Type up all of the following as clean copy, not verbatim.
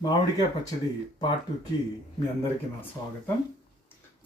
మామిడికాయ పచ్చడి పార్ట్ 2కి మీ అందరికీ నా స్వాగతం.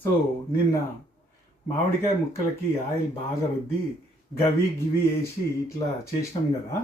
సో నిన్న మామిడికాయ ముక్కలకి ఆయిల్ బాగా రుద్ది గవి గివి వేసి ఇట్లా చేసినాం కదా.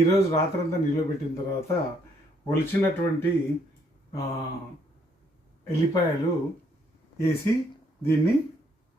ఈరోజు రాత్రంతా నిలబెట్టిన తర్వాత ఒలిచినటువంటి ఎల్లిపాయలు వేసి దీన్ని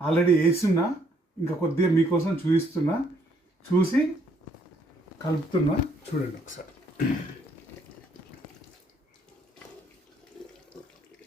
ఆల్రెడీ వేస్తున్నా, ఇంకా కొద్దిగా మీకోసం చూపిస్తున్నా, చూసి కలుపుతున్నా. చూడండి ఒకసారి.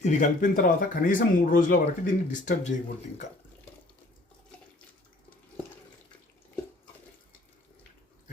ఇది కలిపిన తర్వాత కనీసం 3 రోజుల వరకు దీన్ని డిస్టర్బ్ చేయకూడదు. ఇంకా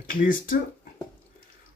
అట్లీస్ట్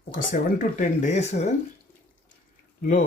ఒక 7 to 10 డేస్లో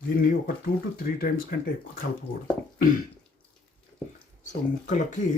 దీన్ని ఒక 2 to 3 టైమ్స్ కంటే ఎక్కువ కలపకూడదు. సో ముక్కలకి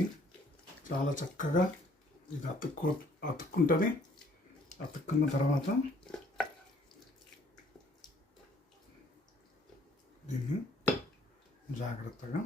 చాలా చక్కగా ఇది అతుక్కుంటుంది. అతుక్కున్న తర్వాత దీన్ని జాగ్రత్తగా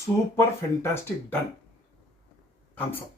super fantastic done consume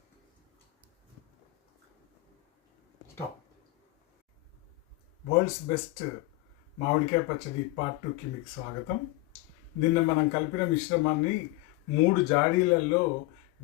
stop. World's best మామిడికాయ పచ్చడి పార్ట్ 2కి మీకు స్వాగతం. నిన్న మనం కలిపిన మిశ్రమాన్ని 3 జాడీలలో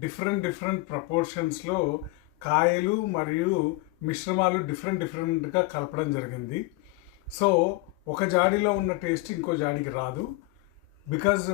డిఫరెంట్ ప్రపోర్షన్స్లో కాయలు మరియు మిశ్రమాలు డిఫరెంట్గా కలపడం జరిగింది. సో ఒక జాడీలో ఉన్న టేస్ట్ ఇంకో జాడీకి రాదు. బికాజ్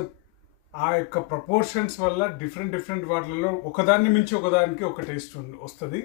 ఆ యొక్క ప్రపోర్షన్స్ వల్ల డిఫరెంట్ వాటిలలో ఒకదాన్ని మించి ఒకదానికి ఒక టేస్ట్ వస్తుంది.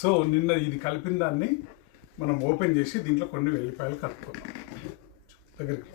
సో నిన్న ఇది కలిపిన దాన్ని మనం ఓపెన్ చేసి దీంట్లో కొన్ని వెల్లిపాయలు కలుపుకుందాం. దగ్గరికి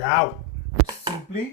wow, simply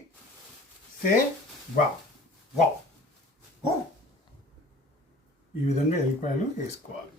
say wow wow. ఈ విధంగా ఎల్లిపాయలు వేసుకోవాలి.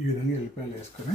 ఈ విధంగా ఎల్లిపాయలు వేసుకొని,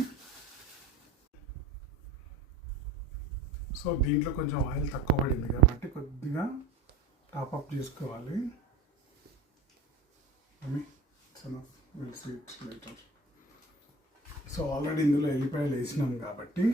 సో దీంట్లో కొంచెం ఆయిల్ తక్కువ పడింది కాబట్టి కొద్దిగా టాప్అప్ చేసుకోవాలి. సో ఆల్రెడీ ఇందులో ఎల్లిపాయలు వేసినాం కాబట్టి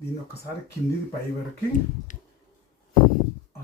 దీన్ని ఒక్కసారి కిందిది పై వరకు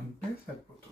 అంటే సరిపోతుంది.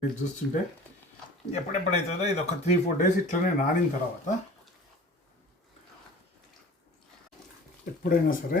మీరు చూస్తుంటే ఎప్పుడెప్పుడైతుందో ఇది ఒక 3-4 డేస్ ఇట్లనే నానిన తర్వాత ఎప్పుడైనా సరే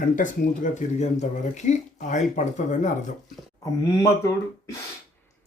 గంట స్మూత్గా తిరిగేంత వరకు ఆయిల్ పడుతుందని అర్థం. అమ్మ తోడు,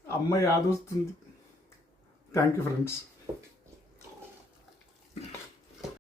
అమ్మ యాదొస్తుంది. Thank you friends.